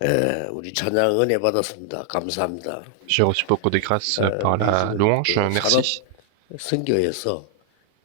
우리 찬양 은혜 받았습니다. 감사합니다. J'ai reçu beaucoup de grâces par la louange, merci. 선교에서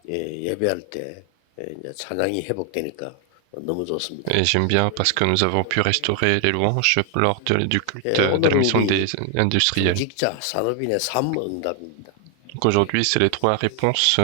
예배할 때 이제 찬양이 회복되니까 너무 좋습니다. Et j'aime bien parce que nous avons pu restaurer les louanges lors du culte de la mission des industriels. 직자 산업인의 3응답입니다. Donc aujourd'hui, c'est les 3 réponses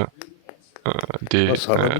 des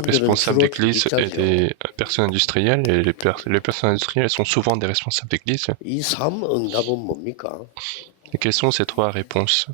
responsables d'église et des personnes industrielles. Et les personnes industrielles sont souvent des responsables d'église. 이 3응답은 뭡니까? Et quelles sont ces 3 réponses?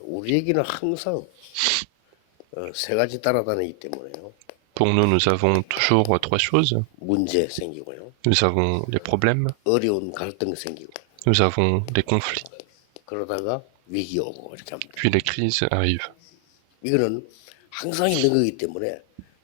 우리에게는 항상 세 가지 따라다니기 때문에요. Pour nous, nous avons toujours 3 choses. 문제 생기고요. Nous avons les problèmes, 어려운 갈등 생기고. nous avons les conflits, 그러다가 위기 오고 이렇게 합니다. puis les crises arrivent. 이거는 항상 있는 거기 때문에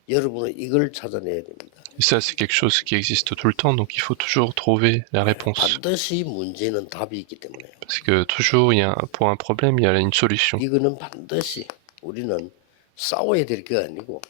여러분은 이걸 찾아내야 됩니다. Et ça, c'est quelque chose qui existe tout le temps, donc il faut toujours trouver la réponse. 반드시 문제는 답이 있기 때문에. Parce que toujours, pour un problème, il y a une solution. 이거는 반드시 우리는 싸워야 될 게 아니고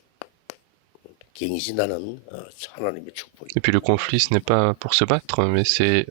갱신하는 하나님의 축복입니다. Et puis le conflit, ce n'est pas pour se battre, mais c'est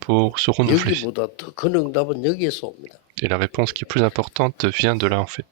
pour se renouveler. 여기보다 더 큰 응답은 여기에서 옵니다. Et la réponse qui est plus importante vient de là, en fait.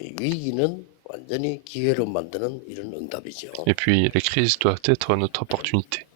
위기는 완전히 기회로 만드는 이런 응답이죠. Et puis les crises doivent être notre opportunité.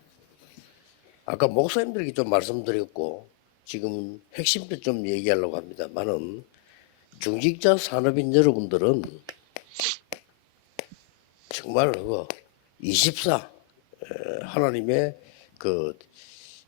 아까 목사님들에게 좀 말씀드렸고 지금 핵심도 좀 얘기하려고 합니다만은 중직자 산업인 여러분들은 정말 24 하나님의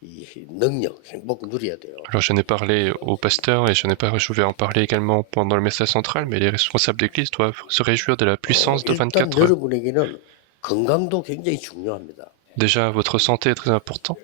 이 능력, 행복 누려야 돼요. Alors j'en ai parlé au pasteur et je vais en parler également pendant le message central, mais les responsables d'église doivent se réjouir de la puissance de 24 heures. 여러분에게는 건강도 굉장히 중요합니다. Déjà, votre santé est très importante.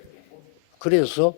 그래서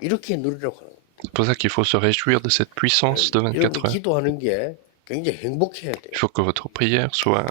이렇게 누리려고 하는 거예요. C'est pour ça qu'il faut se réjouir de cette puissance de 24 여러분 heures. 기도하는 게 굉장히 행복해야 돼요. Il faut que votre prière soit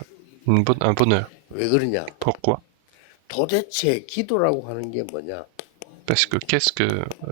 un bonheur. 왜 그러냐? Pourquoi? 도대체 기도라고 하는 게 뭐냐? Parce que qu'est-ce que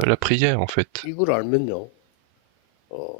la prière en fait? 이걸 알면요,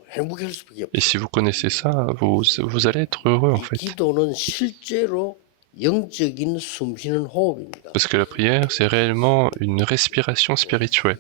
행복할 수밖에 Et 없어요. si vous connaissez ça, vous allez être heureux en fait. 기도는 실제로 영적인 숨쉬는 호흡입니다. Parce que la prière, c'est réellement une respiration spirituelle.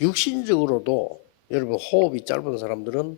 육신적으로도 여러분 호흡이 짧은 사람들은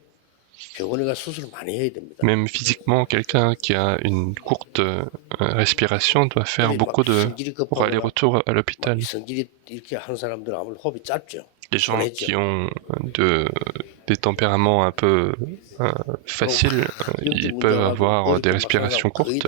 병원에 가 수술을 많이 해야 됩니다. Même physiquement, quelqu'un qui a une courte respiration doit faire beaucoup de aller-retour à l'hôpital. 성질이 이렇게 한 사람들은 아무래도 호흡이 짧죠. Les gens qui ont des tempéraments un peu faciles, ils peuvent avoir des respirations courtes.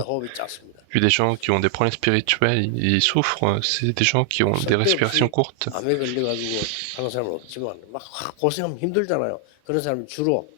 Puis des gens qui ont des problèmes spirituels, ils souffrent, c'est des gens qui ont des respirations courtes. 암에 걸려가지고 하는 사람은 없지만 막 고생하면 힘들잖아요. 그런 사람은 주로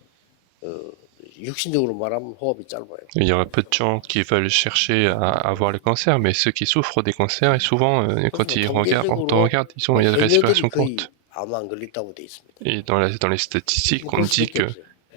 육신적으로 말하면 호흡이 짧아요. Il y aura peu de gens qui veulent chercher à avoir le cancer, mais ceux qui souffrent des cancers, et souvent, quand on regarde, il y a des respirations courtes. 암 안 걸린다고 돼 있습니다. Et dans les statistiques, on dit que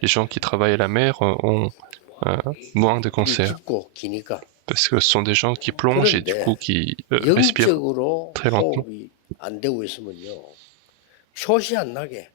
les gens qui travaillent à la mer ont moins de cancer. 깊고 기니까. Parce que ce sont des gens qui plongent et du coup qui respirent 영적으로 très lentement. 호흡이 안 되고 있으면요, 효시 안 나게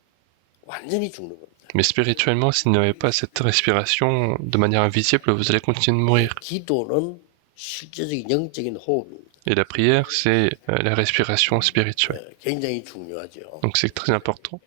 완전히 죽는 겁니다. Mais spirituellement, s'il n'y avait pas cette respiration de manière invisible, vous allez continuer de mourir. 기도는 실제적인 영적인 호흡입니다. Et la prière, c'est la respiration spirituelle. 굉장히 중요하죠. Donc c'est très important.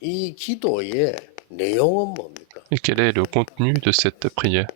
이 기도의 내용은 뭡니까? Et quel est le contenu de cette prière?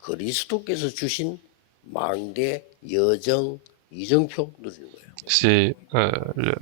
그리스도께서 주신 망대, 여정, 이정표 누리는 거예요. C'est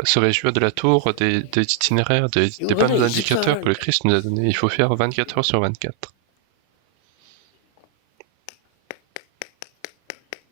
se réjouir de la tour, des itinéraires, des bons indicateurs que le Christ nous a donnés. Il faut faire 24 heures sur 24.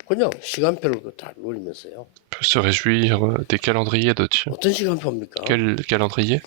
그냥 시간표를 다 누리면서요. Il faut se réjouir des calendriers de Dieu. 어떤 시간표입니까? Quel calendrier?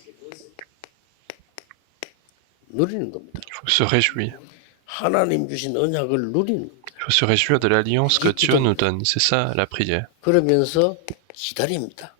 누리는 겁니다. Il faut se réjouir. 하나님 주신 언약을 누리는 겁니다. Il faut se réjouir de l'alliance que Dieu nous donne. C'est ça la prière. 그러면서 기다립니다.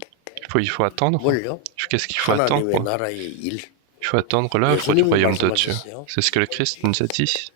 Il faut attendre. 뭘요? Qu'est-ce qu'il faut attendre? 하나님의 나라의 일. Il faut attendre l'œuvre du royaume de Dieu. C'est ce que le Christ nous a dit.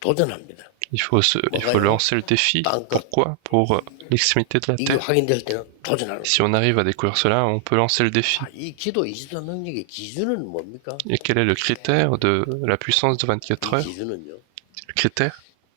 도전합니다. Il faut lancer le défi. Pourquoi? Pour l'extrémité de la 이게 terre. 확인될 때는 도전하는 Si on arrive à découvrir cela, on peut lancer le défi. 이 기도 24 능력의 기준은 뭡니까? Et quel est le critère de la puissance de 24 이 heures? 기준은요. Le critère,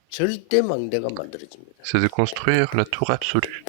절대 망대가 만들어집니다. c'est de construire la tour absolue.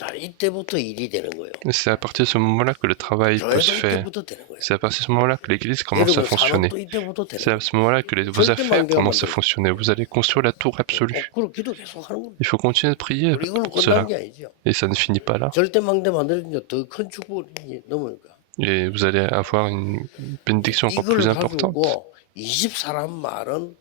자, 이때부터 일이 되는 거예요. Et c'est à partir de ce moment-là que le travail peut se 교회도 faire. 이때부터 되는 거예요. C'est à partir de ce moment-là que l'église commence à 여러분 fonctionner. 산업도 이때부터 되는 C'est à 거예요. ce moment-là que vos 절대 affaires 망대가 commencent à 만들어요. fonctionner. Vous allez construire la tour absolue. 거꾸로 기도 계속 하는 겁니다. Il faut continuer de prier 그리고 이거는 pour 끝나는 cela. 게 아니죠. Et ça ne finit pas là. 절대 망대 만들어지면 더 큰 축복이 넘으니까. Et vous allez avoir une bénédiction encore plus 이걸 importante. 가지고 24란 말은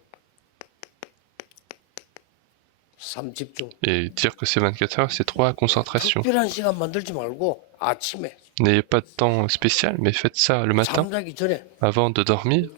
삼집중. Et dire que c'est 24 heures, c'est 3 concentrations. 특별한 시간 만들지 말고 아침에 N'ayez pas de temps spécial, mais faites ça le matin, 잠자기 전에 avant de dormir,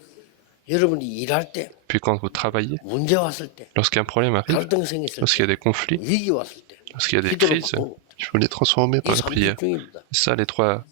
여러분이 일할 때 puis quand vous travaillez, 문제 왔을 때 lorsqu'un problème arrive, 갈등 생겼을 lorsqu'il y a des conflits, 때 위기 왔을 때 lorsqu'il y a des 기도로 crises, 바꾸는 il faut les transformer 이 par la prière. 삼집중입니다. Ça, les 3.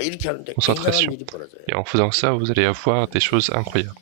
이렇게 하는데 concentration. 굉장한 일이 벌어져요. Et en faisant ça, vous allez avoir des choses incroyables.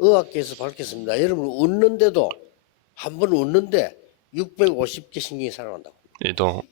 의학계에서 밝혔습니다. 여러분 웃는데도 한 번 웃는데 650개 신경이 살아난다고. Et dans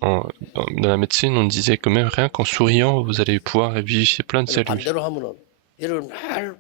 la médecine, on disait que même rien qu'en souriant, vous allez pouvoir vivifier plein de cellules. 반대로 하면은 여러분 늘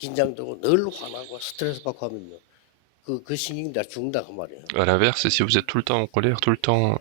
긴장되고 늘 화나고 스트레스 받고 하면요. 그 신경이 다 죽는다 그 말이에요. À l'inverse, si vous êtes tout le temps en colère, tout le temps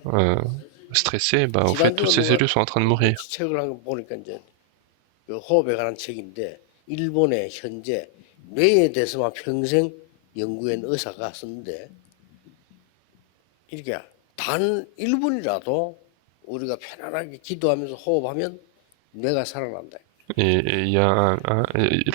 stressé, bah, en fait, toutes ces cellules sont en train de mourir. 책을 한 거 보니까 이제 그 호흡에 관한 책인데 일본의 현재 뇌에 대해서만 평생 연구한 의사가 썼는데 이렇게 단 1분이라도 우리가 편안하게 기도하면서 호흡하면 뇌가 살아난다. Et il y a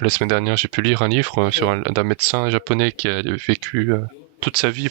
la semaine dernière, j'ai pu lire un livre sur d'un médecin japonais qui a vécu toute sa vie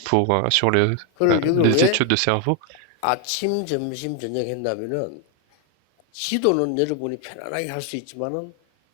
sur les études de cerveau. 아침, 점심, 저녁 했나면은 기도는 여러분이 편안하게 할 수 있지만은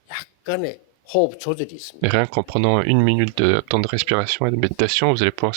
약간의 호흡 조절이 있습니다. Et rien qu'en prenant 1 minute de temps de respiration et de méditation, vous allez pouvoir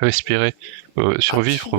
respirer, survivre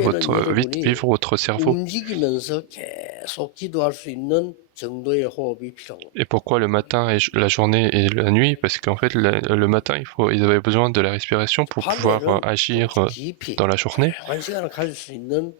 vivre votre cerveau. 움직이면서 계속 기도할 수 있는 정도의 호흡이 필요한 겁니다. Et pourquoi le matin et la journée et la nuit? Parce qu'en fait, le matin, ils avaient besoin de la respiration pour pouvoir agir 깊이 dans la journée. 한 시간을 가질 수 있는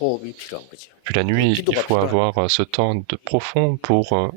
호흡이 필요한 거죠. Puis la nuit, il faut avoir ce temps profond pour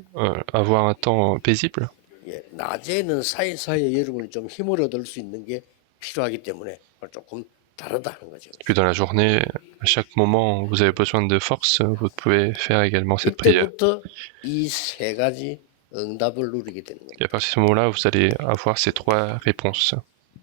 avoir un temps paisible. 예, 낮에는 사이사이에 여러분이 좀 힘을 얻을 수 있는 게 필요하기 때문에 조금 다르다는 거죠. Puis dans la journée, à chaque moment où vous avez besoin de force, vous pouvez faire également cette prière. 이때부터 이 세 가지 응답을 누리게 되는 Et 거예요. à partir de ce moment-là, vous allez avoir ces 3 réponses.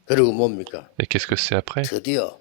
그리고 뭡니까? Et qu'est-ce que c'est après? 드디어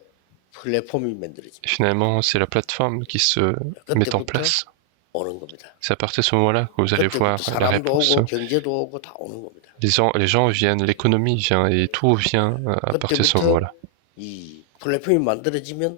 플랫폼이 만들어집니다. Et finalement, c'est la plateforme qui se met en place. 오는 겁니다. C'est à partir de ce moment-là que vous allez voir 그때부터 la 사람도 réponse. 오고 경제도 오고 다 오는 겁니다. Les gens viennent, l'économie vient et tout vient à partir de ce moment-là. 이 플랫폼이 만들어지면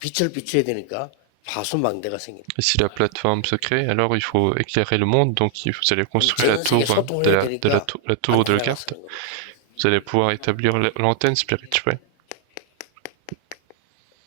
빛을 비춰야 되니까 파수망대가 생깁니다. Et si la plateforme se crée, alors il faut éclairer le monde, donc vous allez construire la tour la tour de garde. Vous allez pouvoir établir l'antenne spirituelle.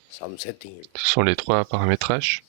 3세팅입니다. Ce sont les 3 paramétrages.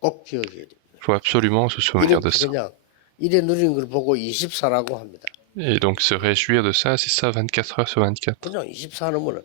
꼭 기억해야 됩니다. Il faut absolument se souvenir de ça. 그냥 이래 누리는 걸 보고 24라고 합니다. Et donc se réjouir de ça, c'est ça 24 heures sur 24. 그냥 24는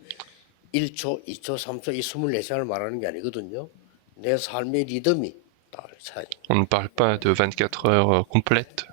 1초, 2초, 3초, 이 24시간을 말하는 게 아니거든요. 내 삶의 리듬이 다 차이. On ne parle pas de 24 heures complètes,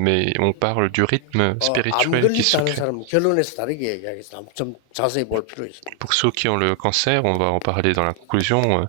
mais on parle du rythme spirituel qui se 암 걸렸다는 crée. 사람은 결론에서 다르게 얘기하겠습니다. 좀 자세히 볼 필요 있습니다. Pour ceux qui ont le cancer, on va en parler dans la conclusion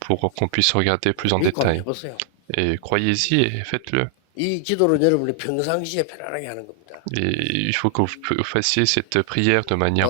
pour qu'on puisse regarder plus en 믿고 한번 détail. 해보세요. Et croyez-y et faites-le. 이 기도를 여러분이 평상시에 편안하게 하는 겁니다. Et il faut que vous fassiez cette prière de manière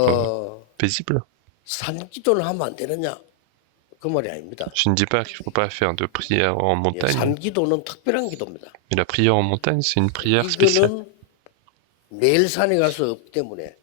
paisible. 산기도는 하면 안 되느냐? 그 말이 아닙니다. Je ne dis pas qu'il ne faut pas faire de prière en montagne, 산기도는 특별한 기도입니다. mais la prière en montagne, c'est une prière spéciale. 이거는 매일 산에 갈 수 없기 때문에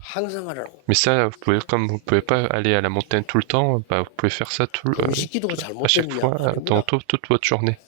항상 하라는 거예요. Mais ça, comme vous ne pouvez pas aller à la montagne tout le temps, bah, vous pouvez faire ça 금식기도가 à chaque 잘못됐냐? fois, dans toute votre journée.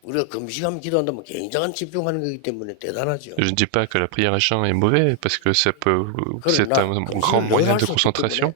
우리가 금식하면 기도한다면 굉장한 집중하는 거기 때문에 대단하죠. Je ne dis pas que la prière à jeun est mauvais, parce que c'est un grand moyen de concentration,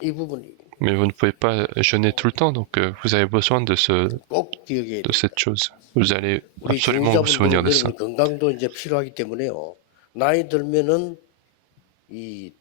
이 부분이 mais vous ne pouvez pas jeûner tout le temps, donc vous avez besoin de 꼭 기억해야 돼요. cette chose. Vous allez 우리 absolument vous souvenir de ça. 건강도 이제 필요하기 때문에요. 나이 들면은 이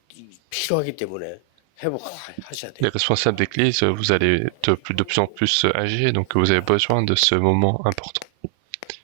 필요하기 때문에 회복하셔야 돼요. Les responsables d'église, vous allez de plus en plus âgés, donc vous avez besoin de ce moment important.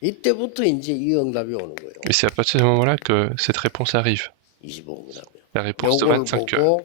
이때부터 이제 이 응답이 오는 거예요. Et c'est à partir de ce moment-là que cette réponse arrive. 25응답이요. La réponse de 요걸 25 heures. 보고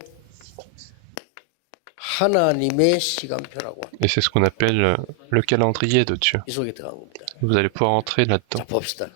하나님의 시간표라고 합니다. Et c'est ce qu'on appelle le calendrier de Dieu. 이 속에 들어간 겁니다. Vous allez pouvoir entrer là-dedans. 자, 봅시다.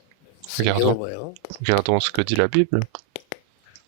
Regardons. 성경을 보여. Regardons ce que dit la Bible.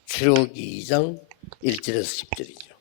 출애굽기 2장 1절에서 10절이죠.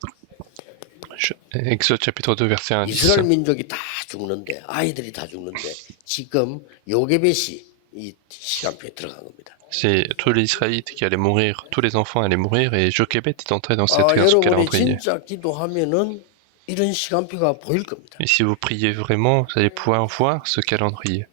Exode chapitre 2 verset 1 à 10. 이스라엘 민족이 다 죽는데 아이들이 다 죽는데 지금 요게벳이 이 시간표에 들어간 겁니다. C'est tous les Israélites qui allaient mourir, tous les enfants allaient mourir, et Jochebed est entré dans ce 여러분이 calendrier. 진짜 기도하면은 이런 시간표가 보일 겁니다. Et si vous priez vraiment, vous allez pouvoir voir ce calendrier.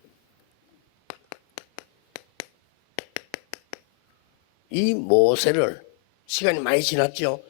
이 모세를 시간이 많이 지났죠.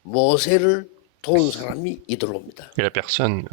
모세를 도운 사람이 이드로입니다. Et la personne,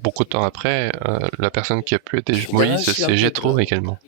beaucoup de temps après, la personne qui a pu aider Moïse, c'est Jéthro également.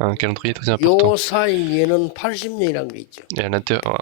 Un calendrier très important. 요 사이에는 80년이라는 게 있죠. Et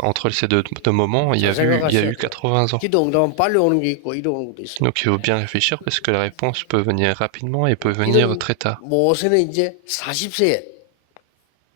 entre ces deux moments, il y a eu 80 ans. 기도 응답은 빨리 오는 게 있고 이리 오는 것도 있어요. Donc il faut bien réfléchir parce que la réponse peut venir rapidement et peut venir très tard. 모세는 이제 40세에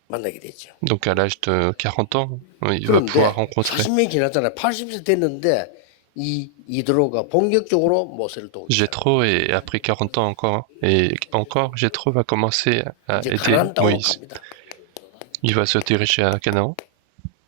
만나게 됐죠. Donc à l'âge de 40 ans, il va pouvoir rencontrer. 40년이 지났잖아요. 80세 됐는데 이 이드로가 본격적으로 모세를 도우죠. Jéthro est après 40 ans encore, et encore Jéthro va commencer à aider Moïse. Il va se diriger à Canaan.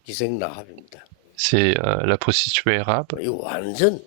기생 라합입니다. C'est la prostituée arabe. 이 완전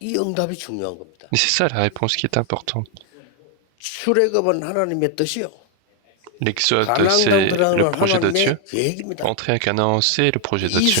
이 응답이 중요한 겁니다. Et c'est ça la réponse qui est importante. 출애굽은 하나님의 뜻이요. L'exode, c'est le projet de Dieu. Entrer à Canaan, c'est le projet de Dieu.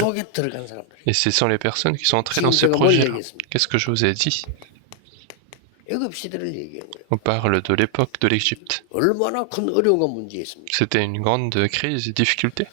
Et ce sont les personnes qui sont entrées dans ce projet. Qu'est-ce que je vous ai dit? On parle de l'époque de l'Égypte. C'était une grande crise et difficulté.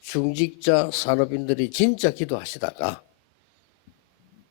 중직자 산업인들이 진짜 기도하시다가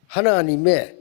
하나님의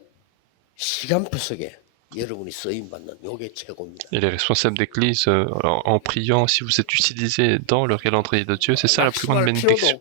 시간표 속에 여러분이 쓰임 받는 요게 최고입니다. Et les responsables d'église, en priant, si vous êtes utilisés dans le calendrier de Dieu, c'est ça la plus grande bénédiction.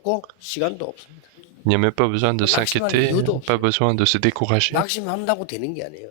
Il n'y a même pas besoin de s'inquiéter, pas besoin de se décourager.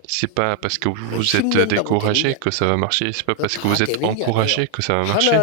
C'est pas parce que vous êtes découragé que ça va marcher, c'est pas parce que vous êtes encouragé que ça va marcher,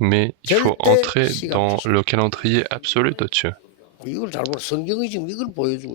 mais il faut entrer dans le calendrier absolu de Dieu. Et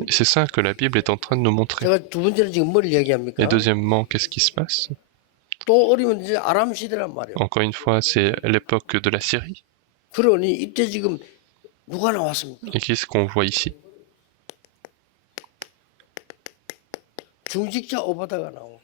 c'est ça que la Bible est en train de nous montrer. Et deuxièmement, qu'est-ce qui se passe? Encore une fois, c'est l'époque de la Syrie. Et qu'est-ce qu'on voit ici?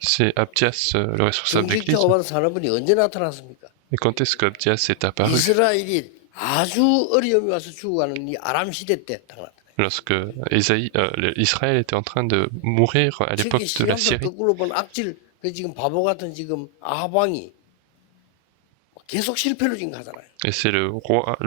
C'est Abdias, le responsable d'église. Et quand est-ce qu'Abdias est apparu? Lorsque Israël était en train de mourir à l'époque de la Syrie. Et c'est le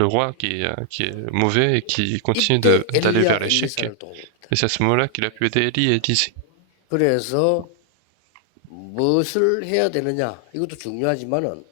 roi qui est mauvais et qui continue d'aller vers l'échec. Et c'est à ce moment-là qu'il a pu aider Élie et Élisée. 그래서 무엇을 해야 되느냐 이것도 중요하지만은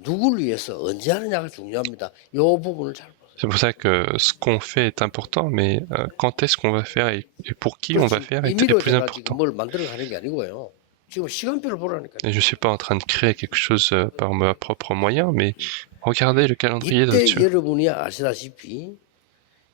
누구를 위해서 언제 하느냐가 중요합니다. 이 부분을 잘 보세요. C'est pour ça que ce qu'on fait est important, mais quand est-ce qu'on va faire et pour qui on va faire est le plus important. 뭘 만들어가는 게 아니고요. 지금 시간표를 보라니까요. Et je ne suis pas en train de créer quelque chose par mes propres moyens, mais regardez le calendrier de Dieu. 여러분이 아시다시피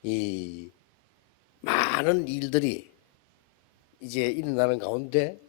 이 많은 일들이 이제 일어나는 가운데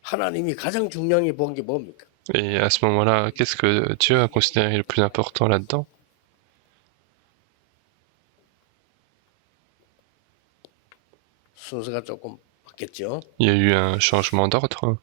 하나님이 가장 중요하게 본 게 뭡니까? Et à ce moment-là, qu'est-ce que Dieu a considéré le plus important là-dedans? 순서가 조금 바뀌었죠. Il y a eu un changement d'ordre.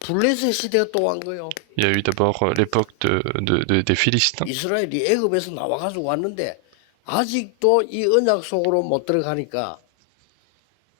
블레셋 시대가 또 온 거예요. Il y a eu d'abord l'époque des Philistins. 이스라엘이 애굽에서 나와가지고 왔는데 아직도 이 언약 속으로 못 들어가니까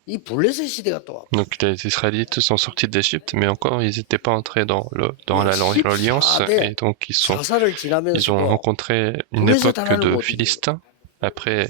이 블레셋 시대가 또 와. Donc les Israélites sont sortis d'Égypte, mais encore ils n'étaient pas entrés dans l'alliance, et donc ils ont rencontré une époque de Philistins. Après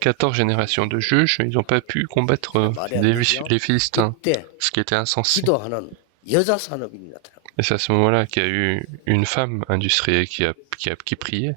14 générations de juges, ils n'ont pas pu combattre les Philistins, ce qui était insensé. Et c'est à ce moment-là qu'il y a eu une femme industrielle qui priait.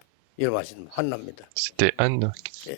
C'était Anne. Et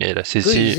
elle a saisi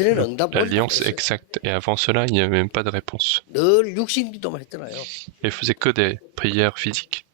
l'alliance exacte. Et avant cela, il n'y avait même pas de réponse. Elle faisait que des prières physiques.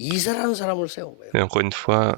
이세라는 사람을 세운 거예요. Et encore une fois,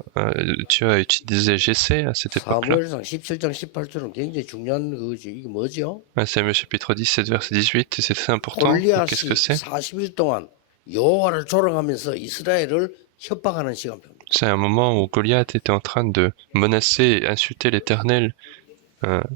Dieu a utilisé Jessé à cette époque-là. 사무엘상 17장 18절은 굉장히 중요한 그거지. 이게 뭐죠? Samuel chapitre 17, verset 18, et c'est très important. Qu'est-ce 골리앗이 que c'est? 40일 동안 여호와를 조롱하면서 이스라엘을 협박하는 시간표입니다. C'est un moment où Goliath était en train de menacer et insulter l'Éternel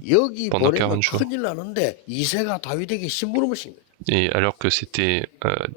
여기 pendant 보내면 40 jours. 큰일 나는데 이새가 다윗에게 심부름을 신 거죠. Et alors que c'était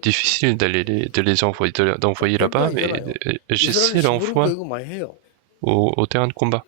difficile de les envoyer, d'envoyer là-bas, mais Jessé l'envoie 이거 많이 해요. au terrain de combat.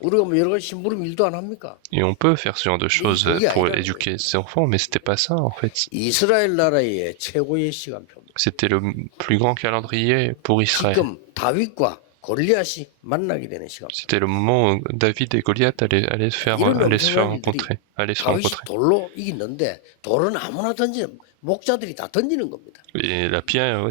우리가 뭐 여러 가지 심부름 일도 안 합니까? Et on peut faire ce genre de choses pour éduquer ses enfants, mais c'était pas ça en fait. 이스라엘 나라의 최고의 시간표입니다. C'était le plus grand calendrier pour Israël. 지금 다윗과 골리앗이 만나게 되는 시간. C'était le moment où David et Goliath allaient se faire rencontrer. 다윗이 돌로 이기는데 돌은 아무나 던지는 목자들이 다 던지는 겁니다. Et la pierre,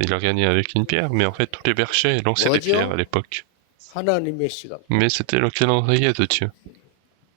il a gagné avec une pierre, mais en fait tous les bergers lançaient des pierres à l'époque. 하나님의 시간. Mais c'était le calendrier de Dieu.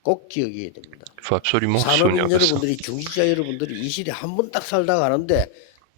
꼭 기억해야 됩니다. Il faut absolument se souvenir 산업인 de ça. 여러분들이 중직자 여러분들이 이 시대 한 번 딱 살다 가는데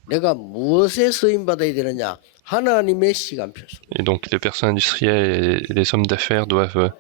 내가 무엇에 쓰임 받아야 되느냐? 하나님의 시간표죠. Et donc les personnes industrielles et les hommes d'affaires doivent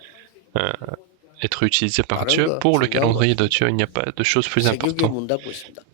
être utilisés par Dieu pour le calendrier de Dieu. Il n'y a pas de chose plus importante.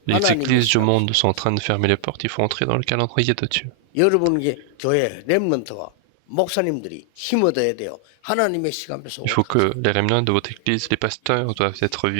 Les églises du monde sont en train de fermer les portes. Il faut entrer dans le calendrier de Dieu. 여러분의 교회 렘넌트와 목사님들이 힘 얻어야 돼요. 하나님의 시간표 속으로. Il faut que les remnants de votre église, les pasteurs doivent être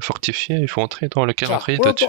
fortifiés. Il faut entrer dans le calendrier de Dieu.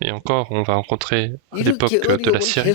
Et encore, on va rencontrer l'époque de la Syrie.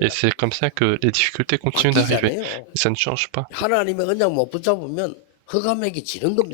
Et c'est comme ça que les difficultés continuent d'arriver. Et ça ne change pas.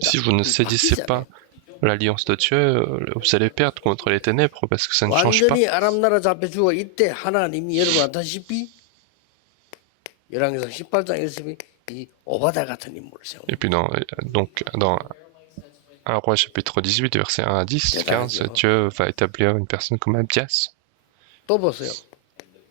Si vous ne saisissez pas l'alliance de Dieu, vous allez perdre contre les ténèbres parce que ça ne change pas. Et puis dans 1 Roi chapitre 18, versets 1 à 10, 15, Dieu va établir une personne comme Abdias.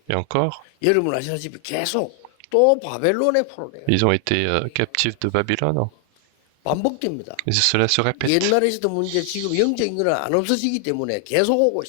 Et encore, ils ont été captifs de Babylone. Et cela se répète.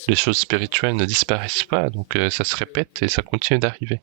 Les choses spirituelles ne disparaissent pas, donc ça se répète et ça continue d'arriver.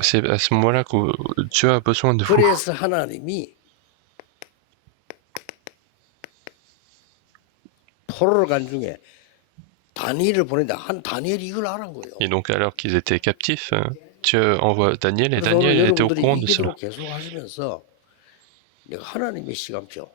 C'est à ce moment-là que Dieu a besoin de vous. Et donc alors qu'ils étaient captifs, Dieu envoie Daniel et Daniel était au courant de cela. 내가 하나님의 시간표,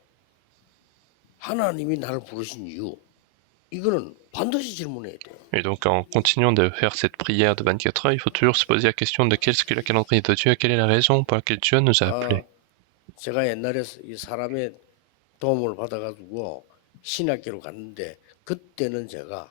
하나님이 나를 부르신 이유, 이거는 반드시 질문해야 돼요. Et donc en continuant de faire cette prière de 24 heures, il faut toujours se poser la question de qu'est-ce que le calendrier de Dieu, quelle est la raison pour laquelle Dieu nous a appelés. 제가 옛날에 이 사람의 도움을 받아가지고 신학교로 갔는데 그때는 제가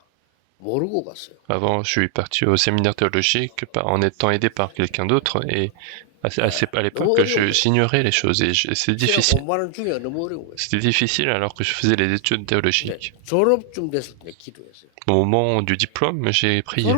모르고 갔어요. Avant, je suis parti au séminaire théologique en étant aidé par quelqu'un d'autre et à l'époque, j'ignorais les choses et c'est difficile. C'était difficile alors que je faisais les études théologiques. Au moment du diplôme, j'ai prié.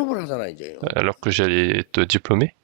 Alors que j'allais être diplômé.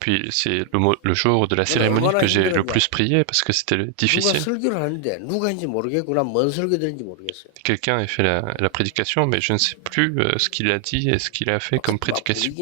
Puis c'est le jour de la cérémonie que j'ai le plus prié parce que c'était difficile. Quelqu'un a fait la prédication, mais je ne sais plus ce qu'il a dit et ce qu'il a fait comme prédication.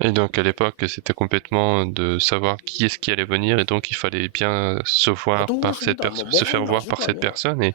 Et donc à l'époque, c'était complètement de savoir qui est-ce qui allait venir et donc il fallait bien se voir par cette personne, se faire voir par cette personne et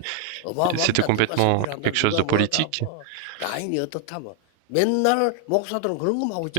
c'était complètement quelque chose de politique. Et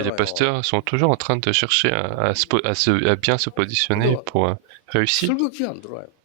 les pasteurs sont toujours en train de chercher à bien se positionner pour réussir.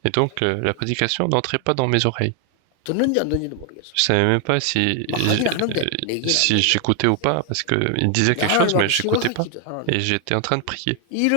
Et donc la prédication n'entrait pas dans mes oreilles. Je ne savais même pas si j'écoutais ou pas, parce qu'il disait quelque chose, mais je n'écoutais pas. Et j'étais en train de prier. Et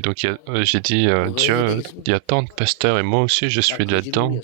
donc j'ai dit, Dieu, il y a tant de pasteurs et moi aussi je suis là-dedans.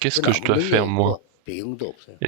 Qu'est-ce que je dois faire moi? Et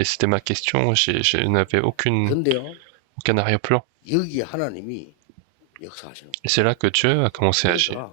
c'était ma question, je n'avais aucun arrière-plan. Et c'est là que Dieu a commencé à agir.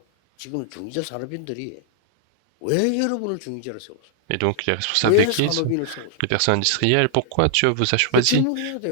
Et donc les responsables d'église, les personnes industrielles, pourquoi Dieu vous a choisi?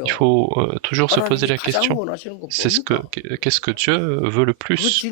Il faut toujours se poser la question, qu'est-ce que Dieu veut le plus?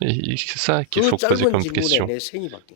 Et c'est ça qu'il faut poser comme question.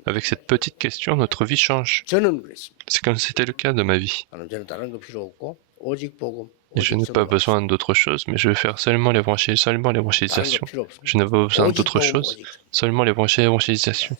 Avec cette petite question, notre vie change. C'est comme c'était le cas de ma vie. Et je n'ai pas besoin d'autre chose, mais je vais faire seulement l'évangélisation. Je n'ai pas besoin d'autre chose, seulement l'évangélisation.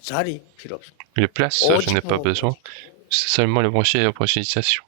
Les places, je n'ai pas besoin, c'est seulement l'évangélisation.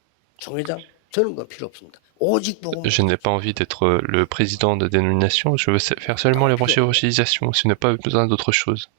Je n'ai pas envie d'être le président de dénomination, je veux faire seulement l'évangélisation, je n'ai pas besoin d'autre chose.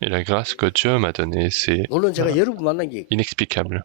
Et la grâce que Dieu m'a donnée, c'est inexplicable.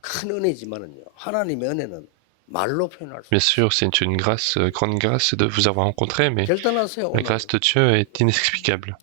Bien sûr, c'est une grâce, grande grâce de vous avoir rencontré, mais la grâce de Dieu est inexplicable.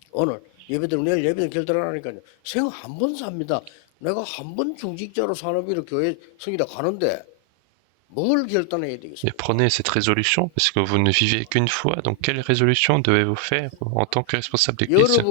Et prenez cette résolution, parce que vous ne vivez qu'une fois, donc quelle résolution devez-vous faire en tant que responsable d'église?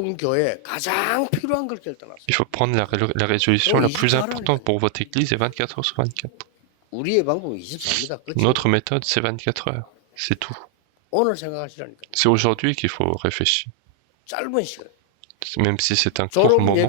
Il faut prendre la résolution la plus importante pour votre église, et 24 heures sur 24. Notre méthode, c'est 24 heures, c'est tout. C'est aujourd'hui qu'il faut réfléchir. Même si c'est un court moment.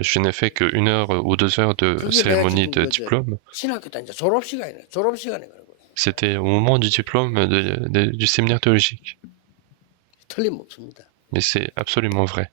Je n'ai fait que 1 heure ou 2 heures de cérémonie de diplôme. C'était au moment du diplôme du séminaire théologique. Mais c'est absolument vrai.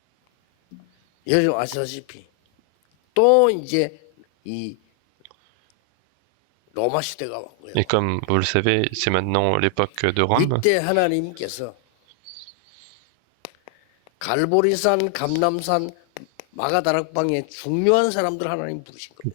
Et comme vous le savez, c'est maintenant l'époque de Rome.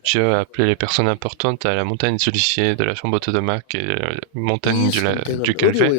Dieu a appelé les personnes importantes à la montagne des Oliviers, de la chambre de Mac et la montagne du Calvaire.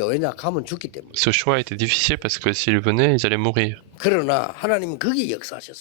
Ce choix était difficile parce que s'ils venaient, ils allaient mourir.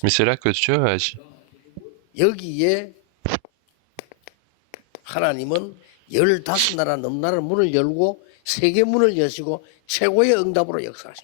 Mais c'est là que Dieu a agi.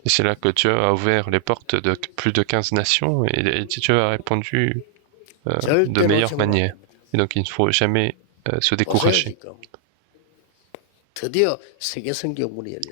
Et c'est là que Dieu a ouvert les portes de plus de 15 nations et Dieu a répondu de meilleure manière. Et donc il ne faut jamais se décourager.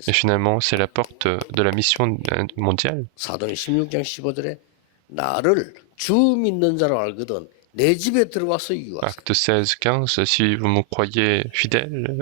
Et finalement, c'est la porte de la mission mondiale. Acte 16, 15, si vous me croyez fidèle,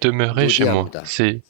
demeurez chez moi. C'est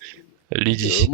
l'idée.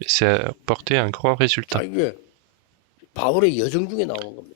Et c'est apporté un grand résultat.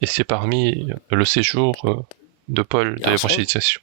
Et c'est parmi le séjour de Paul de l'évangélisation.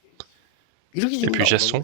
Et puis Jason,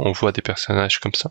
on voit des personnages comme ça.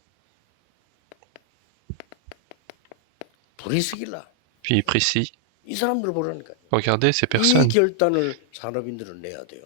Puis Priscille. Regardez ces personnes.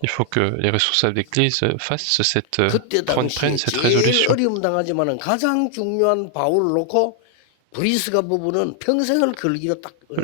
Il faut que les responsables d'église prennent cette résolution.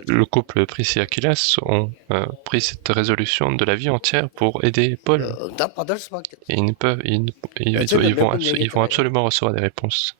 Le couple Priscille et Aquilas ont pris cette résolution de la vie entière pour aider Paul. Et ils vont absolument recevoir des réponses.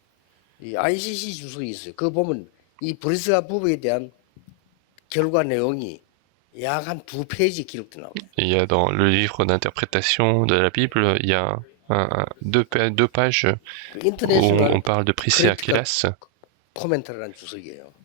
Il y a dans le livre d'interprétation de la Bible, il y a deux pages où on parle de Priscille et Aquilas.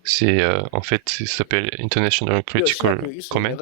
C'est en fait, ça s'appelle International Critical Comments.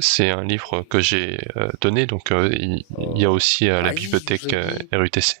C'est un livre que j'ai donné, donc il y a aussi à la bibliothèque RUTC.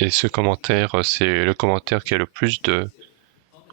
Et ce commentaire, c'est le commentaire qui a le plus de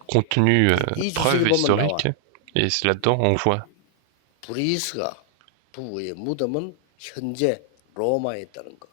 contenu, preuve historique. Et là-dedans, on voit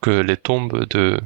que les tombes de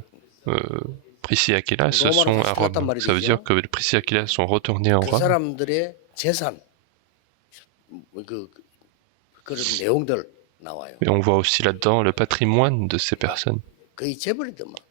Priscille et Aquilas sont à Rome. Ça veut dire que Priscille et Aquilas sont retournés en Rome. Et on voit aussi là-dedans le patrimoine de ces personnes.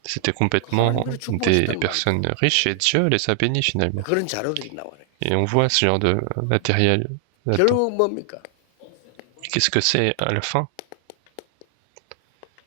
C'était complètement des personnes riches et Dieu les a bénis finalement. Et on voit ce genre de matériel là-dedans. Qu'est-ce que c'est à la fin?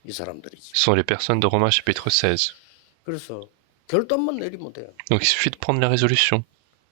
Ce sont les personnes de Romains chapitre 16. 결단만 내리면 돼요. Donc il suffit de prendre la résolution.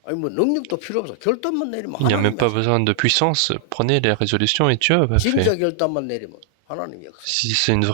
아니 뭐 능력도 필요 없어. 결단만 내리면 Il n'y a même 하나님이 pas besoin de puissance. Prenez les résolutions et Dieu va 진짜 faire. 결단만 내리면 하나님이 역사. Si c'est une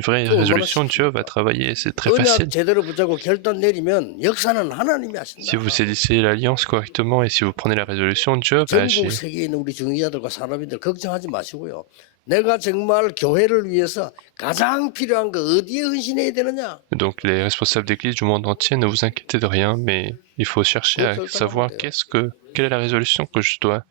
vraie résolution, Dieu va travailler. C'est très facile. 언약 제대로 붙잡고 결단 내리면 역사는 하나님이 하신다. Si vous saisissez l'alliance correctement et si vous prenez la résolution, Dieu va agir. 전국 세계에 있는 우리 중직자들과 산업인들 걱정하지 마시고요. 내가 정말 교회를 위해서 가장 필요한 거 어디에 헌신해야 되느냐? Donc les responsables d'église du monde entier, ne vous inquiétez de rien, mais il faut chercher à savoir quelle est la résolution que je dois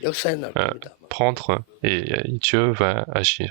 역사의 날 겁니다. prendre et Dieu va agir.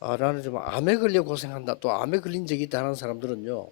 아, 나는 좀 암에 걸려 고생한다. 또 암에 걸린 적이 있다 하는 사람들은요.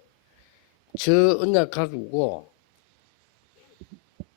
저 언약 가지고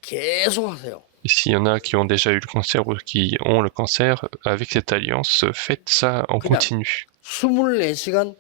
계속 하세요. Et s'il y en a qui ont déjà eu le cancer ou qui ont le cancer, avec cette alliance, faites ça en continu. 24시간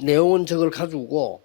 내용은 저걸 가지고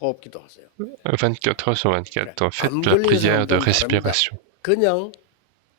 호흡기도 하세요. 24 heures sur 24, faites de la prière de respiration. 그냥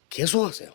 계속 하세요.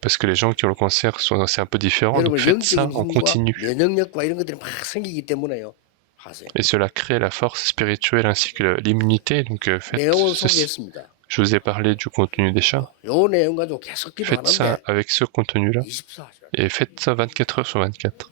Parce que les gens qui ont le cancer, c'est un peu différent, donc faites ça en continu. 면역력과 이런 것들이 막 생기기 때문에요. 하세요. Et cela crée la force spirituelle ainsi que l'immunité, donc faites 내용은 ceci. 소개했습니다. Je vous ai parlé du contenu des chats. 요 내용 가지고 계속 Faites ça 기도하는데 avec ce contenu-là 24 하셔요. et faites ça 24 heures sur 24.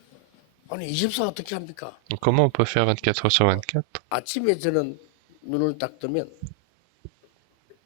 아니 24 어떻게 합니까? Donc, comment on peut faire 24 heures sur 24? 아침에 저는 눈을 딱 뜨면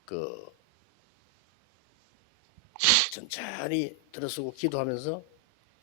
그 천천히 들어서고 기도하면서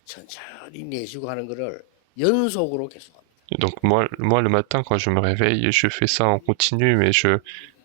천천히 내쉬고 하는 거를 연속으로 계속합니다. Donc moi le matin quand je me réveille, je fais ça en continu, mais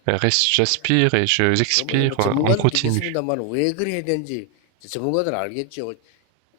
j'aspire et j'expire en continu. 전문가들 왜 그래야 되는지 전문가들은 알겠죠.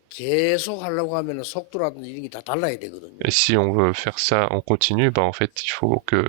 계속 하려고 하면 속도라든지 이런 게 다 달라야 되거든요. Et si on veut faire ça en continu, bah en fait il faut que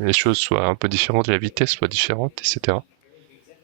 les choses soient un peu différentes, la vitesse soit différente, etc.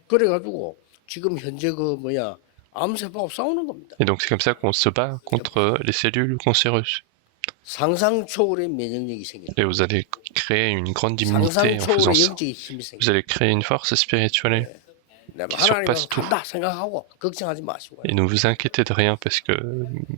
그래가지고 지금 현재 그 뭐야 암세포하고 싸우는 겁니다. Et donc c'est comme ça qu'on se bat contre les cellules cancéreuses. 상상 초월의 면역력이 생겨요. Et vous allez créer une grande immunité 상상 en faisant 초월의 ça. 영적인 힘이 생겨요. Vous allez créer une force spirituelle. 내가 qui 하나님은 surpasse tout. 간다 생각하고 걱정하지 마시고. Et ne vous inquiétez de rien parce que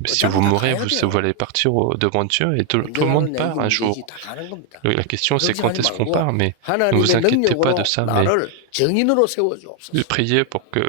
si vous mourrez, vous allez partir devant Dieu et tout le monde part un jour. 다 가는 겁니다. La question c'est quand est-ce qu'on part, mais ne 하나님의 vous inquiétez pas 능력으로 de ça, mais 나를 증인으로 세워주옵소서. priez pour que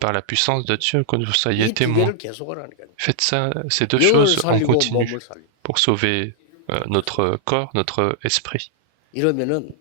par la puissance de Dieu, que vous soyez 이 두 témoins. 개를 계속하라니까요. Faites ça, ces deux 영을 choses en 살리고 continu 몸을 살리고. pour sauver notre corps, notre esprit. 이러면은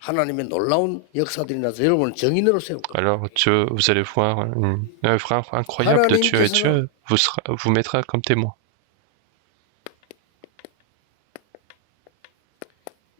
하나님의 놀라운 역사들이 나서 여러분을 증인으로 세울 거예요. Alors Dieu, vous allez voir une œuvre incroyable de Dieu et Dieu vous mettra comme témoin.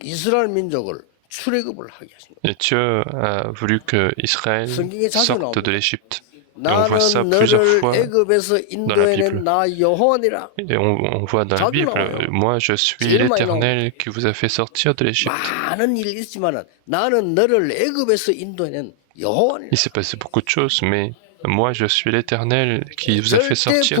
이스라엘 민족을 출애굽을 하게 하신 거예요. Et Dieu a voulu que Israël 성경에 자주 sorte 나옵니다. de l'Égypte. Et on voit ça 나는 plusieurs 너를 fois 애굽에서 인도해낸 Bible. 나 여호와니라. Et on voit dans la 자주 Bible, 나와요. moi je suis 제일 많이 l'Éternel qui vous a fait sortir de l'Égypte. 많은 일이 있지만은 나는 너를 애굽에서 인도해낸 여호와니라. Il s'est passé beaucoup de choses, mais moi je suis l'Éternel qui vous a fait 절대 sortir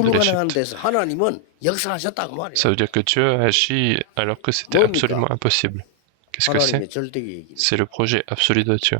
de 불가능한 l'Égypte. 데서 하나님은 역사하셨다고 말이에요. Ça veut dire que Dieu a agi alors que c'était 뭡니까? absolument impossible. Qu'est-ce que 하나님의 c'est? 절대 계획이 C'est le projet absolu de Dieu.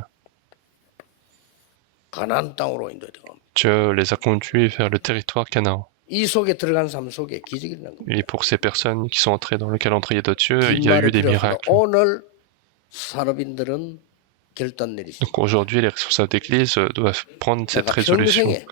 가나안 땅으로 인도해다. Dieu les a conduits vers le territoire Canaan. 이 속에 들어간 삶 속에 기적이 일어난 겁니다. Et pour ces personnes qui sont entrées dans le calendrier de Dieu, il y a 뒷말에 eu des 들어가서 miracles. 오늘 산업인들은 결단 내리시고 Donc aujourd'hui, les responsables d'église doivent prendre cette 내가 résolution. 평생에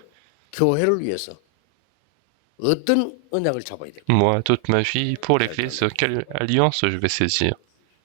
교회를 위해서 어떤 언약을 잡아야 될까? Moi, toute ma vie, pour l'église, quelle alliance je vais saisir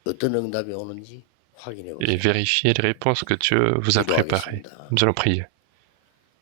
어떤 응답이 오는지 확인해 et 보세요. vérifier les réponses que Dieu vous a préparées. Nous allons prier.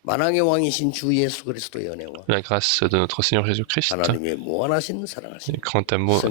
만왕의 왕이신 주 예수 그리스도의 은혜와 La grâce de notre Seigneur Jésus-Christ, 하나님의 무한하신 le 사랑하신 grand amour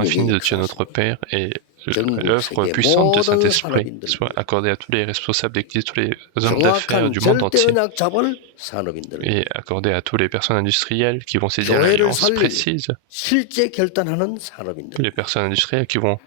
infini de Dieu notre Père et l'œuvre puissante de Saint-Esprit soit accordée à tous les responsables d'église, tous les hommes d'affaires 정확한 du monde 절대 entier 언약 잡을 산업인들 et accordée à toutes les personnes industrielles qui vont saisir l'alliance précise, 실제 결단하는 산업인들 les personnes industrielles qui vont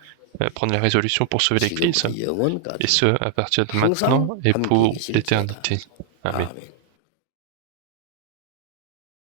prendre la résolution pour sauver l'Église, 지금부터 영원까지 et ce, à partir de maintenant et pour l'éternité. Amen. 아멘.